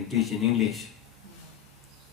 can teach in English.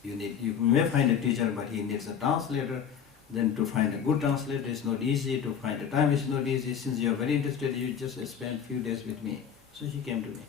You may find a teacher, but he needs a translator. Then to find a good translator is not easy. To find a time is not easy. Since you are very interested, you just spend few days with me. So she came to me.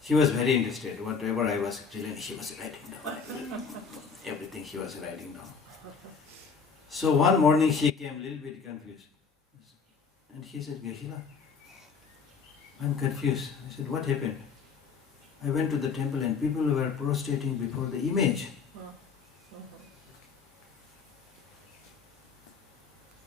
She was very interested. Whatever I was telling, she was writing down. Everything she was writing down. So one morning she came a little bit confused. And she said, Geshe, I'm confused. I said, what happened? I went to the temple and people were prostrating before the image.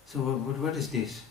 So what is this?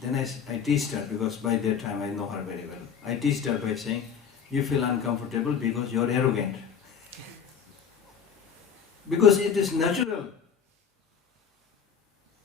Then I teased her, because by that time I know her very well. I teased her by saying, you feel uncomfortable because you are arrogant. Because it is natural.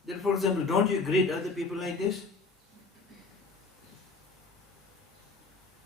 Then, for example, don't you greet other people like this?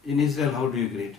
In Israel, how do you greet?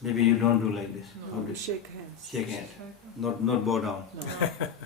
Maybe you don't do like this. No, How do you? shake hands. Shake hands. Not bow down. No.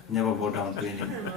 Never bow down to anyone.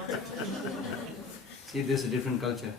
See, there's a different culture.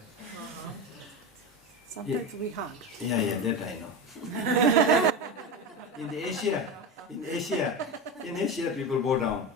Sometimes we hug. Yeah, that I know. In Asia, people bow down.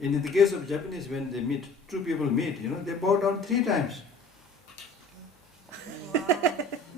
And in the case of Japanese, when they meet, two people meet, they bow down 3 times.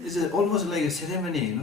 It's almost like a ceremony,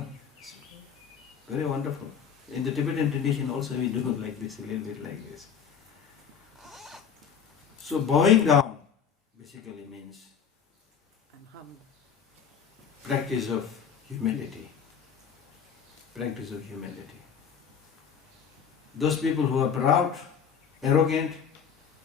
Very wonderful. In the Tibetan tradition also we do like this, a little bit like this. So bowing down basically means I'm humble. practice of humility. Practice of humility. Those people who are proud, arrogant,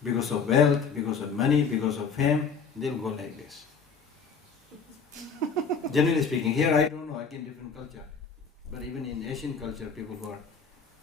because of wealth, because of money, because of fame, they'll go like this. Generally speaking, here I don't know, again different culture. But even in Asian culture, people who are,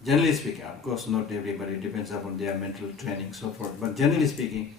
generally speaking, of course not everybody, depends upon their mental training, so forth. But generally speaking,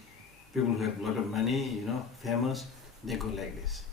people who have a lot of money, famous, they go like this.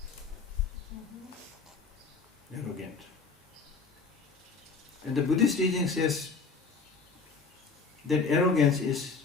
Arrogant. And the Buddhist teaching says that arrogance is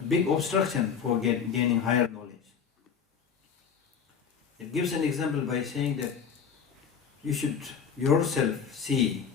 a big obstruction for gaining higher knowledge. It gives an example by saying that you should yourself see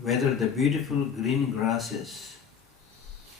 whether the beautiful green grasses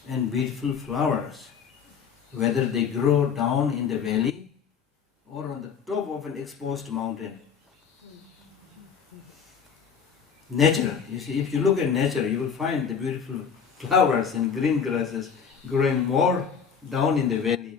and beautiful flowers, whether they grow down in the valley or on the top of an exposed mountain. Nature, you see, if you look at nature, you will find the beautiful flowers and green grasses growing more down in the valley,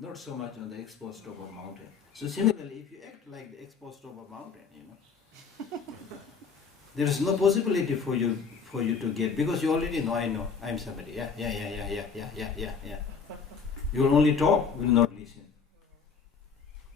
not so much on the exposed top of a mountain. So similarly, if you act like the exposed top of a mountain, there is no possibility for you to get, because you already know, I know, I'm somebody, yeah. You will only talk, will not listen.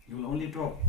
You will only talk.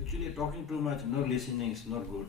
Actually, talking too much, not listening is not good.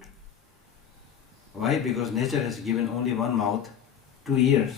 Why? Because nature has given only one mouth, 2 ears.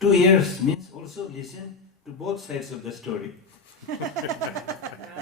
2 ears means also listen to both sides of the story.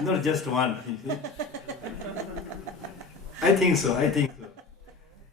Not just one. You see? I think so.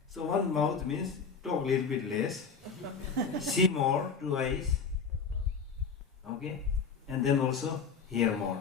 So one mouth means talk a little bit less, see more, 2 eyes, okay, and then also hear more.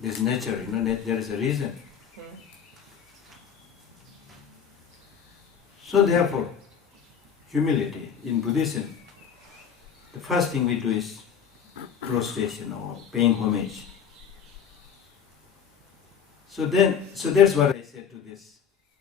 This nature, there is a reason. So therefore, humility in Buddhism, the first thing we do is prostration or paying homage. So that's what I said to this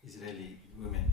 Israeli woman.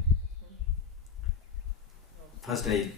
First I,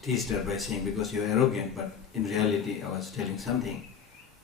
teased her by saying, because you're arrogant, but in reality I was telling something,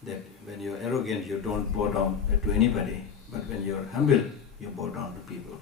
that when you're arrogant you don't bow down to anybody, but when you're humble, you bow down to people.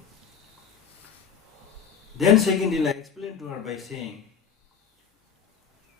Then secondly, I explained to her by saying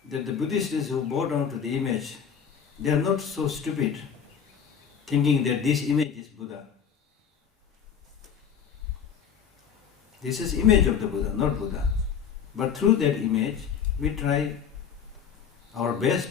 that the Buddhists who bow down to the image, they are not so stupid, thinking that this image is Buddha. This is image of the Buddha, not Buddha. But through that image, we try our best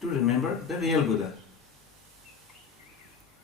to remember the real Buddha.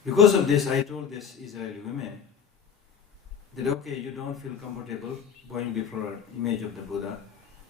Because of this, I told this Israeli woman that, okay, you don't feel comfortable going before an image of the Buddha,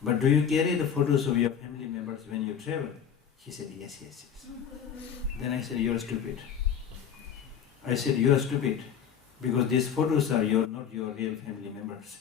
but do you carry the photos of your family members when you travel? She said, yes. Then I said, you're stupid. I said, you are stupid, because these photos are not your real family members.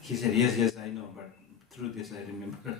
He said, yes, I know, but through this I remember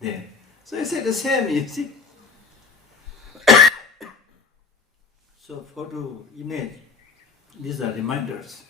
them. So I said the same, you see. So photo, image, these are reminders.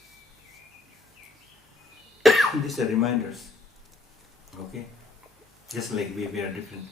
These are reminders, okay? Just like we wear different,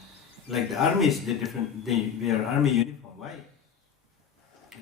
like the armies, they wear army uniform. Why?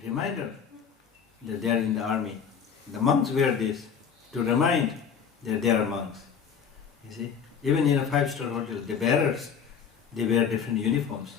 Reminder that they are in the army. The monks wear this to remind that they are monks. You see, even in a 5-star hotel, the bearers, they wear different uniforms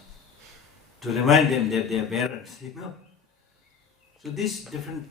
to remind them that they are bearers. So these different,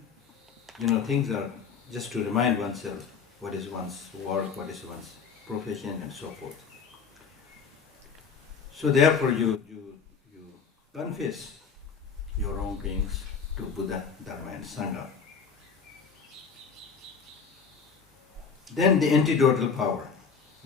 things are just to remind oneself what is one's work, what is one's profession, and so forth. So therefore, you confess your wrongdoings to Buddha, Dharma, and Sangha. Then the antidotal power.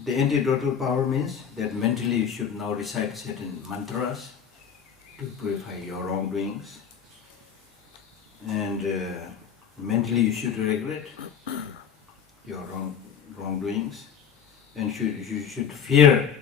The antidotal power means that mentally you should now recite certain mantras to purify your wrongdoings, and mentally you should regret your wrongdoings, and you should fear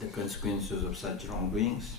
the consequences of such wrongdoings.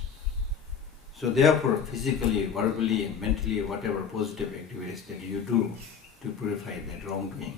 So therefore, physically, verbally, and mentally, whatever positive activities that you do to purify that wrongdoing,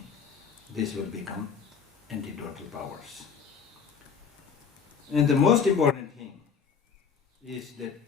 this will become antidotal powers. And the most important thing is that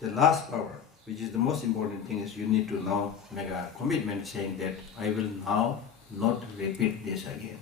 the last power, which is the most important thing, is you need to now make a commitment saying that I will now not repeat this again.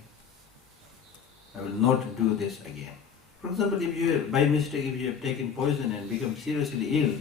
I will not do this again. For example, if you, by mistake, if you have taken poison and become seriously ill,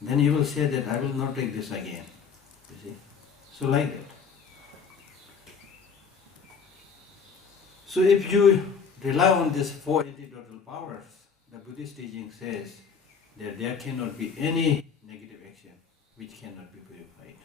then you will say that I will not take this again. You see? So like that. So if you rely on these 4 antidotal powers, the Buddhist teaching says that there cannot be any negative action which cannot be purified.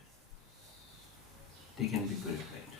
They can be purified.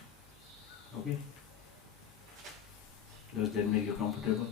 Okay? Does that make you comfortable?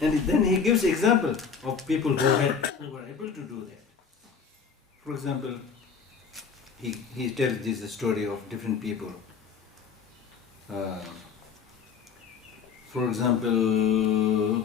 And then he gives example of people who were able to do that. For example, he tells this story of different people. For example,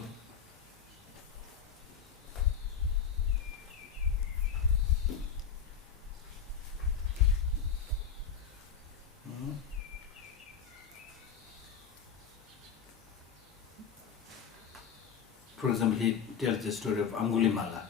he tells the story of Angulimala.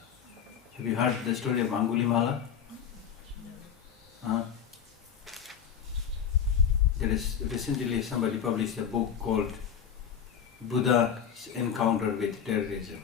Have you heard the story of Angulimala? There is recently somebody published a book called Buddha's Encounter with Terrorism.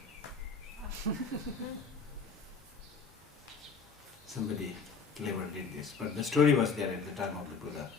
Somebody clever did this, but the story was there at the time of the Buddha.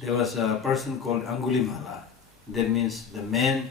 There was a person called Angulimala. That means the man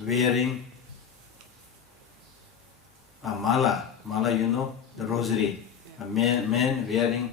wearing a mala. Mala, the rosary. A man wearing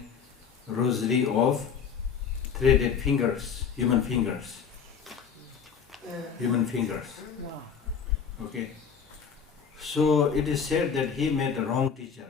rosary of threaded fingers, human fingers. Human fingers. Okay. So it is said that he met a wrong teacher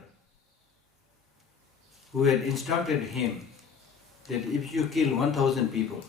who had instructed him that if you kill 1,000 people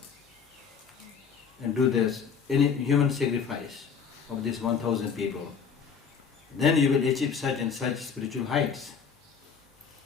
and do this, any human sacrifice of these 1,000 people, then you will achieve such and such spiritual heights.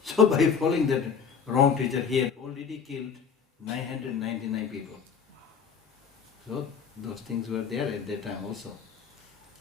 So by following that wrong teacher, he had already killed 999 people. So those things were there at that time also.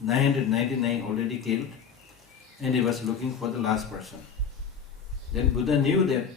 999 already killed, and he was looking for the last person. Then Buddha knew that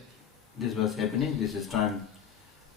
this was happening, this is time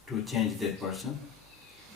to change that person.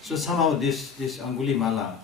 So somehow this Angulimala,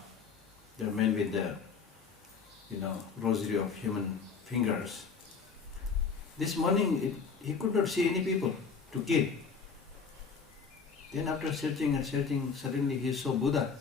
the man with the rosary of human fingers, this morning he could not see any people to kill. Then after searching and searching, suddenly he saw Buddha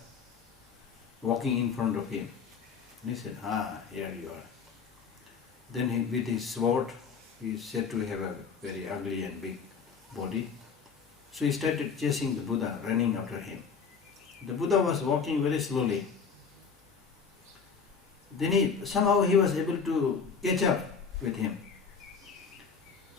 walking in front of him. And he said, here you are. Then with his sword, he is said to have a very ugly and big body. So he started chasing the Buddha, running after him. The Buddha was walking very slowly. Then somehow he was able to catch up with him.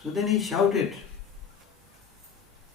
So then he shouted,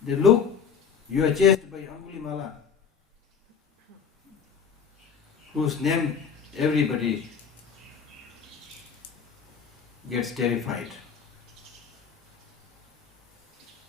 "Look, you are chased by Angulimala, whose name everybody gets terrified.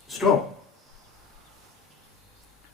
Stop."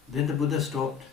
Then the Buddha stopped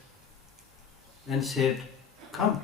and said, "Come.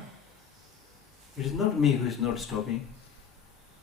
It is not me who is not stopping.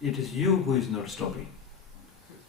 It is you who is not stopping."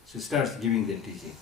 So he starts giving the teaching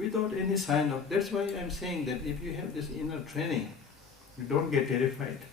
without any sign of. That's why I'm saying that if you have this inner training, you don't get terrified.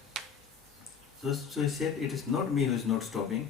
So he said, "It is not me who is not stopping.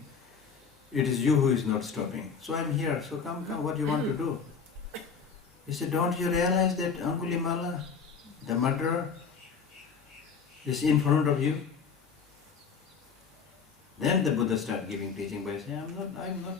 It is you who is not stopping. So I'm here. So come, what do you want to do?" He said, "Don't you realize that Angulimala, the murderer, is in front of you?" Then the Buddha started giving teaching by saying, I'm not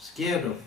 scared of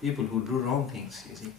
people who do wrong things, you see.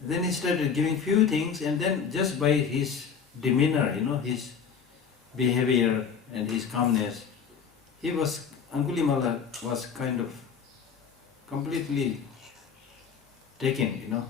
Then he started giving few things, and then just by his demeanor, his behavior and his calmness, Angulimala was kind of completely taken,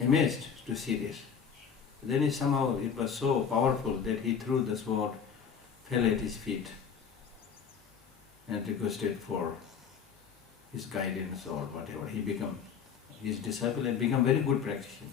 amazed to see this. Then it was so powerful that he threw the sword, fell at his feet, and requested for his guidance or whatever. He became his disciple and become very good practitioner.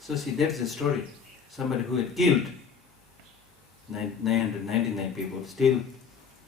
So see, that's the story. Somebody who had killed 999 people still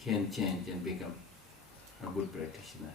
can change and become a good practitioner.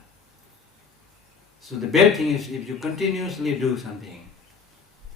So the bad thing is, if you continuously do something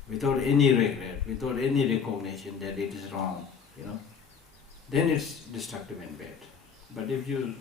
without any regret, without any recognition that it is wrong, then it's destructive and bad. But if you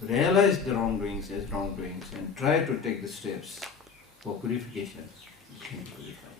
realize the wrongdoings as wrongdoings and try to take the steps for purification, you can be purified.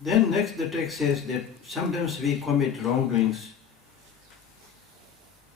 Then next the text says that sometimes we commit wrongdoings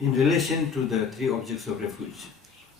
in relation to the three objects of refuge,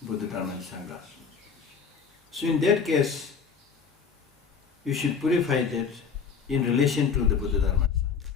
Buddha, Dharma and Sangha. So in that case, you should purify that in relation to the Buddha, Dharma and Sangha.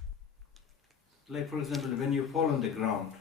Like for example, when you fall on the ground,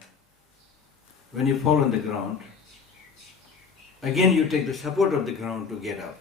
again you take the support of the ground to get up.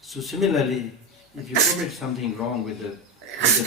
So similarly, if you commit something wrong with the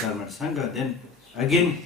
Dharma and Sangha, then again,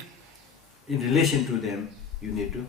in relation to them, you need to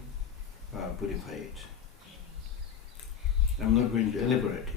purify it. I'm not going to elaborate,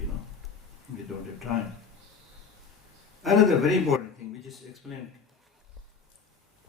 we don't have time. Another very important thing, which is explained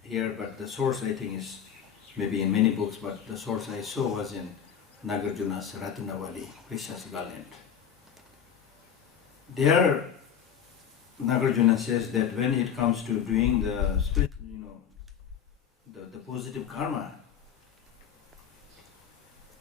here, but the source I think is maybe in many books, but the source I saw was in Nagarjuna's Ratnavali, Krishna's Garland. There, Nagarjuna says that when it comes to doing the positive karma,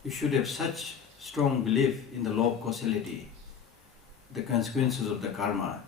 you should have such strong belief in the law of causality, the consequences of the karma,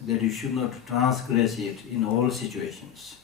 that you should not transgress it in all situations.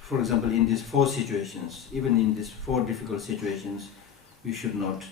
For example, in these 4 situations, even in these 4 difficult situations, you should not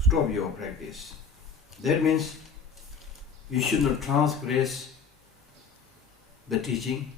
stop your practice. That means you should not transgress the teaching,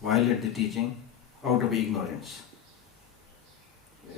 violate the teaching out of ignorance.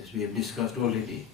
As we have discussed already,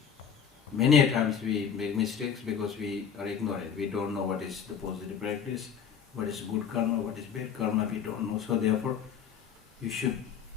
many a times we make mistakes because we are ignorant. We don't know what is the positive practice, what is good karma, what is bad karma, we don't know. So therefore, you should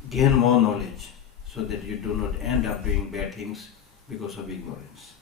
gain more knowledge so that you do not end up doing bad things because of ignorance.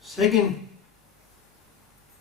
Second,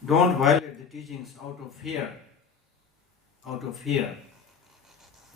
don't violate the teachings out of fear. Out of fear.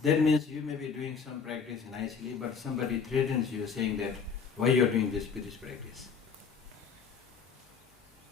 That means you may be doing some practice nicely, but somebody threatens you saying that, why you are doing this Buddhist practice?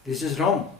This is wrong.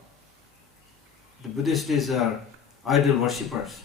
The Buddhists are idol worshippers.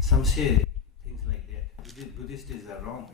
Some say things like that. Buddhists are wrong,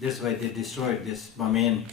That's why they destroyed this Brahmin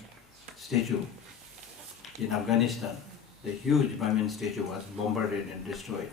statue in Afghanistan. The huge Brahmin statue was bombarded and destroyed.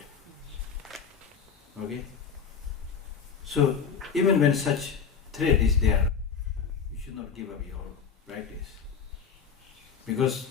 Okay? So even when such threat is there, you should not give up your practice. Because,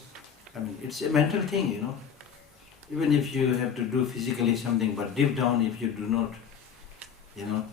I mean, it's a mental thing, you know. Even if you have to do physically something, but deep down, if you do not, you know,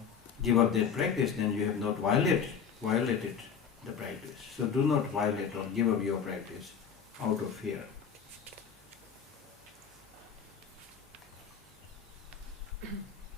give up that practice, then you have not violated the practice. So do not violate or give up your practice out of fear.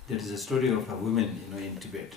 That is a story of a woman, you know, in Tibet.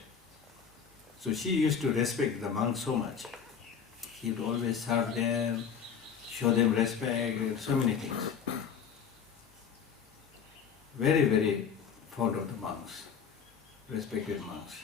So she used to respect the monks so much. She would always serve them, show them respect, and so many things. Very, very fond of the monks, respected monks.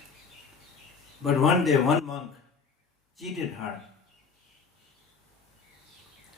But one day, one monk cheated her,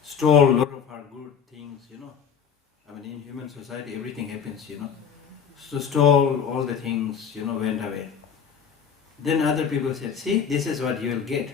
stole a lot of her good things, you know. I mean, in human society, everything happens, you know. So stole all the things, you know, went away. Then other people said, see, this is what you will get.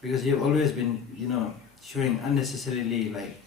Because you have always been, you know, showing unnecessarily like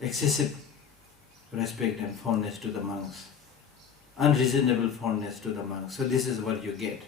excessive respect and fondness to the monks. Unreasonable fondness to the monks. So this is what you get.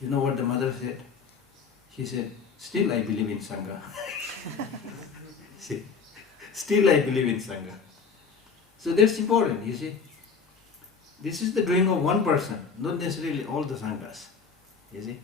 You know what the mother said? She said, still I believe in Sangha. See, still I believe in Sangha. So that's important, you see. This is the doing of one person, not necessarily all the Sanghas. You see.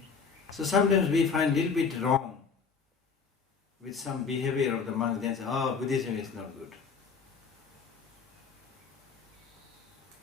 So sometimes we find a little bit wrong with some behavior of the monks, then say, oh, Buddhism is not good.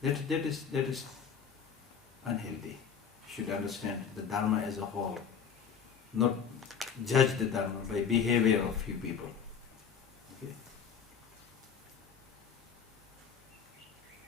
That is unhealthy. You should understand the Dharma as a whole, not judge the Dharma by behavior of few people. Okay?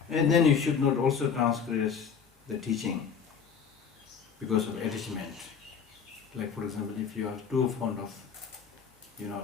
And then you should not also transgress the teaching because of attachment. Like for example, if you are too fond of, you know,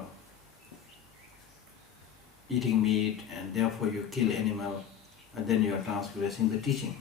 eating meat and therefore you kill animal, and then you are transgressing the teaching.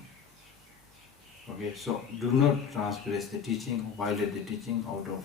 Okay, so do not transgress the teaching, violate the teaching out of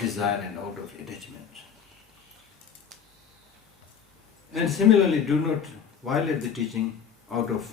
desire and out of attachment. And similarly, do not violate the teaching out of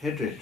hatred.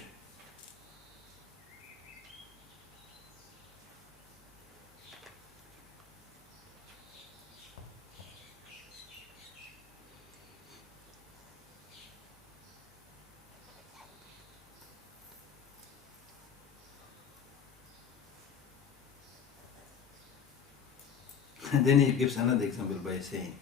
And then he gives another example by saying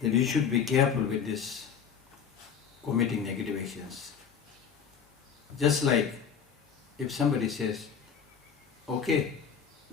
that you should be careful with this committing negative actions. Just like if somebody says, okay,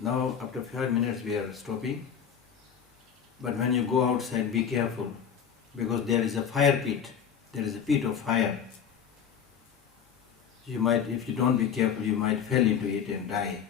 now after 5 minutes we are stopping, but when you go outside be careful because there is a fire pit, there is a pit of fire. You might, if you don't be careful, you might fall into it and die.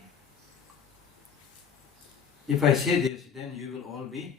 If I say this, then you will all be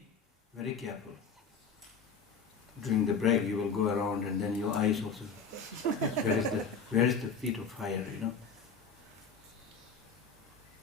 very careful. During the break, you will go around and then your eyes also. Where is the feet of fire, you know?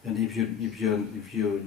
And if you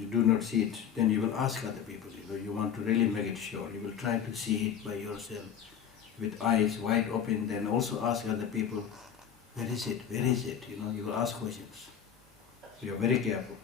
do not see it, then you will ask other people. You know, you want to really make it sure. You will try to see it by yourself with eyes wide open. Then also ask other people, where is it? Where is it? You know, you will ask questions. So you are very careful.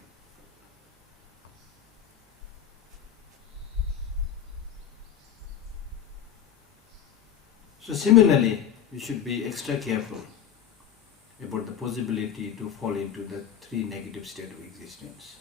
So similarly, you should be extra careful about the possibility to fall into the 3 negative states of existence.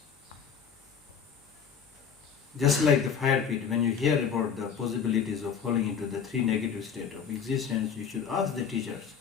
Just like the fire pit, when you hear about the possibilities of falling into the 3 negative states of existence, you should ask the teachers,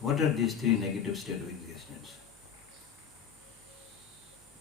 what are these 3 negative states of existence?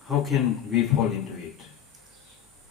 How can we fall into it?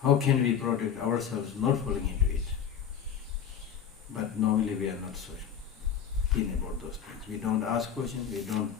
How can we protect ourselves not falling into it? But normally we are not so keen about those things. We don't ask questions, we don't,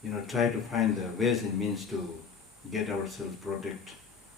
you know, try to find the ways and means to get ourselves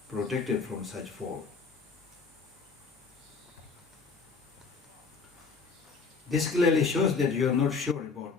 protected from such fall. This clearly shows that you are not sure about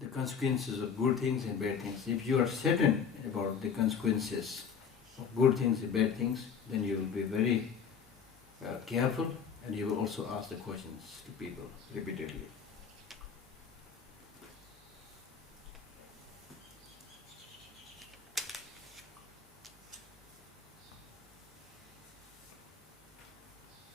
the consequences of good things and bad things. If you are certain about the consequences of good things and bad things, then you will be very careful, and you will also ask the questions to people repeatedly.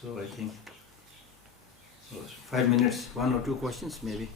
So I think 5 minutes, 1 or 2 questions maybe.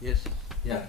Yes? Yeah.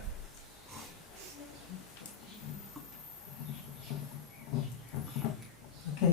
Okay,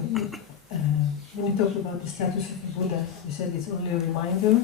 when you talk about the status of the Buddha, you said it's only a reminder.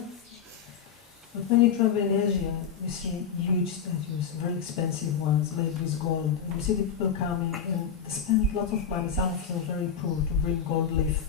But when you travel in Asia, you see huge statues, very expensive ones, made with gold. And you see the people coming and they spend lots of money, some of them very poor, to bring gold leaf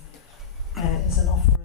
as an offering.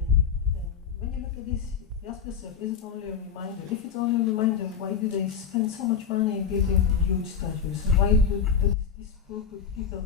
And when you look at this, you ask yourself, is it only a reminder? If it's only a reminder, why do they spend so much money building huge statues? And why do these poor people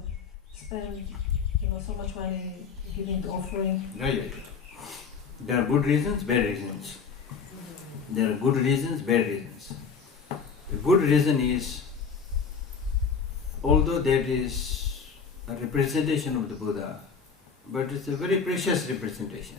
spend so much money giving the offering? Yeah. There are good reasons, bad reasons. There are good reasons, bad reasons. The good reason is, although that is a representation of the Buddha, but it's a very precious representation.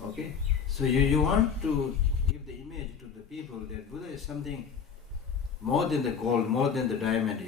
Okay? So you want to give the image to the people that Buddha is something more than the gold, more than the diamond,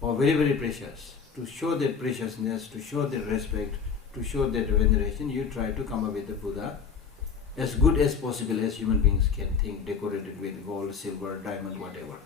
or very, very precious. To show that preciousness, to show that respect, to show that veneration, you try to come up with the Buddha as good as possible as human beings can think, decorated with gold, silver, diamond, whatever.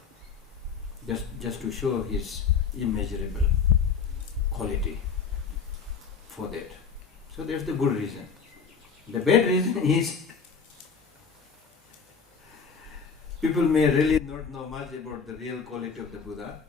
Just to show his immeasurable quality for that. So that's the good reason. The bad reason is people may really not know much about the real quality of the Buddha,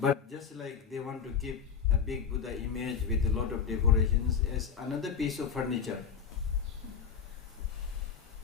but just like they want to keep a big Buddha image with a lot of decorations as another piece of furniture.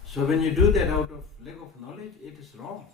So when you do that out of lack of knowledge, it is wrong.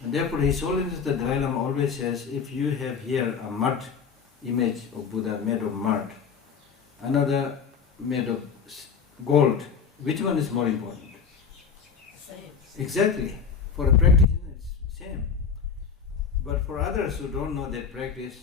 And therefore His Holiness the Dalai Lama always says, if you have here a mud image of Buddha made of mud, another made of gold, which one is more important? Same. Exactly. For a practitioner it's same. But for others who don't know that practice,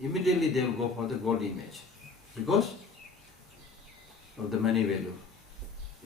immediately they will go for the gold image because of the money value.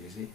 You see?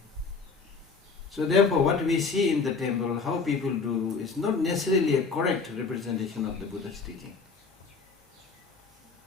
So therefore what we see in the temple, how people do, is not necessarily a correct representation of the Buddha's teaching.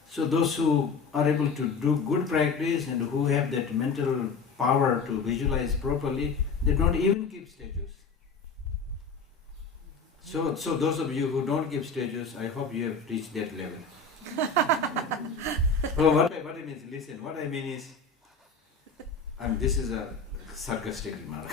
So those who are able to do good practice and who have that mental power to visualize properly, they don't even keep statues. So those of you who don't keep statues, I hope you have reached that level. Oh, what I mean is, listen, what I mean is, this is a sarcastic remark.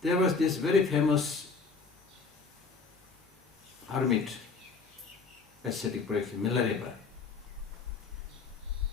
There was this very famous hermit, ascetic practitioner, Milarepa.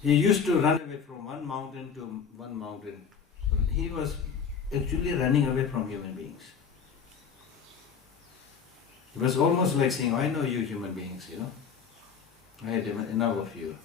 He used to run away from one mountain to one mountain. He was actually running away from human beings. It was almost like saying, I know you human beings, I had enough of you.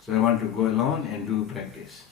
So I want to go alone and do practice.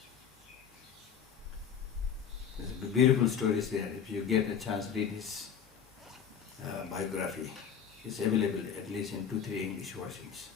There's beautiful stories there. If you get a chance, read his biography. It's available at least in 2-3 English versions.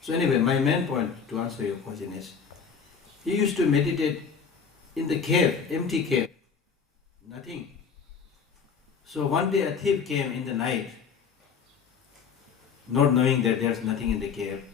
So anyway, my main point to answer your question is, he used to meditate in the cave, empty cave, nothing. So one day a thief came in the night, not knowing that there's nothing in the cave.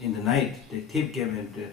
In the night, the thief came and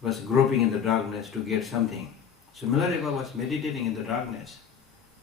was groping in the darkness to get something. So Milarepa was meditating in the darkness.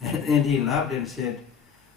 And he laughed and said,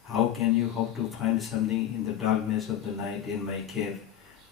how can you hope to find something in the darkness of the night in my cave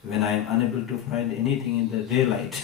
when I am unable to find anything in the daylight?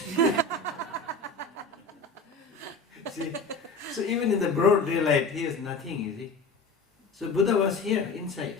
See? So even in the broad daylight, he has nothing, you see. So Buddha was here, inside.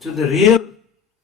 So the real,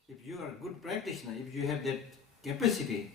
if you are a good practitioner, if you have that capacity,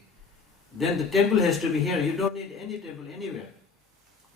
then the temple has to be here. You don't need any temple anywhere.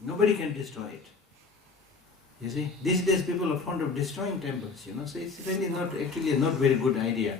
Nobody can destroy it. You see, these days people are fond of destroying temples, so it's really not actually a not very good idea,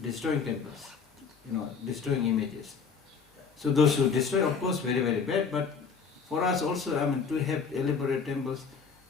destroying temples, destroying images. So those who destroy, of course, very, very bad, but for us also, to have elaborate temples,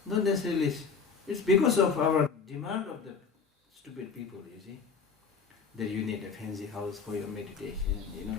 Not necessarily. It's because of our demand of the stupid people, you see. That you need a fancy house for your meditation, you know.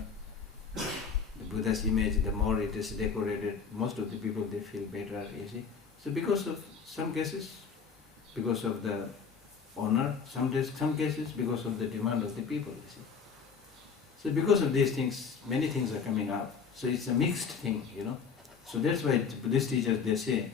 The Buddha's image, the more it is decorated, most of the people, they feel better, you see. So because of some cases, because of the honor, some cases because of the demand of the people, you see. So because of these things, many things are coming up. So it's a mixed thing, you know. So that's why Buddhist teachers, they say,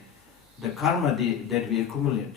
the karma that we accumulate,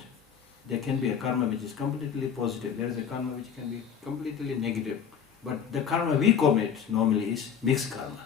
there can be a karma which is completely positive, there is a karma which can be completely negative. But the karma we commit normally is mixed karma.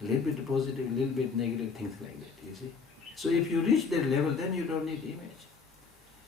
A little bit positive, a little bit negative, things like that, you see. So if you reach that level, then you don't need image.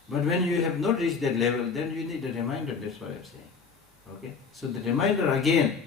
But when you have not reached that level, then you need a reminder, that's what I'm saying. Okay? So the reminder again,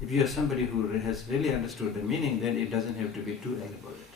if you are somebody who has really understood the meaning, then it doesn't have to be too elaborate.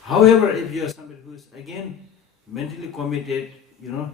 However, if you are somebody who is again mentally committed, you know,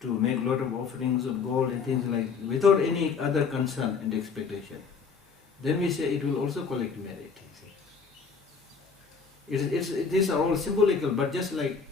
to make a lot of offerings of gold and things like that, without any other concern and expectation, then we say it will also collect merit. These are all symbolical, but just like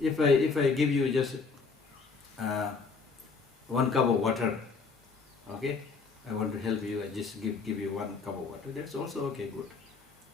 if I give you just 1 cup of water, okay, I want to help you, I just give you 1 cup of water, that's also okay, good.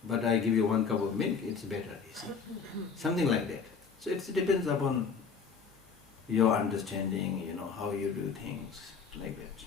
But I give you 1 cup of milk, it's better, you see. Something like that. So it depends upon your understanding, you know, how you do things, like that.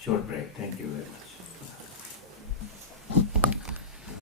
Short break, thank you very much.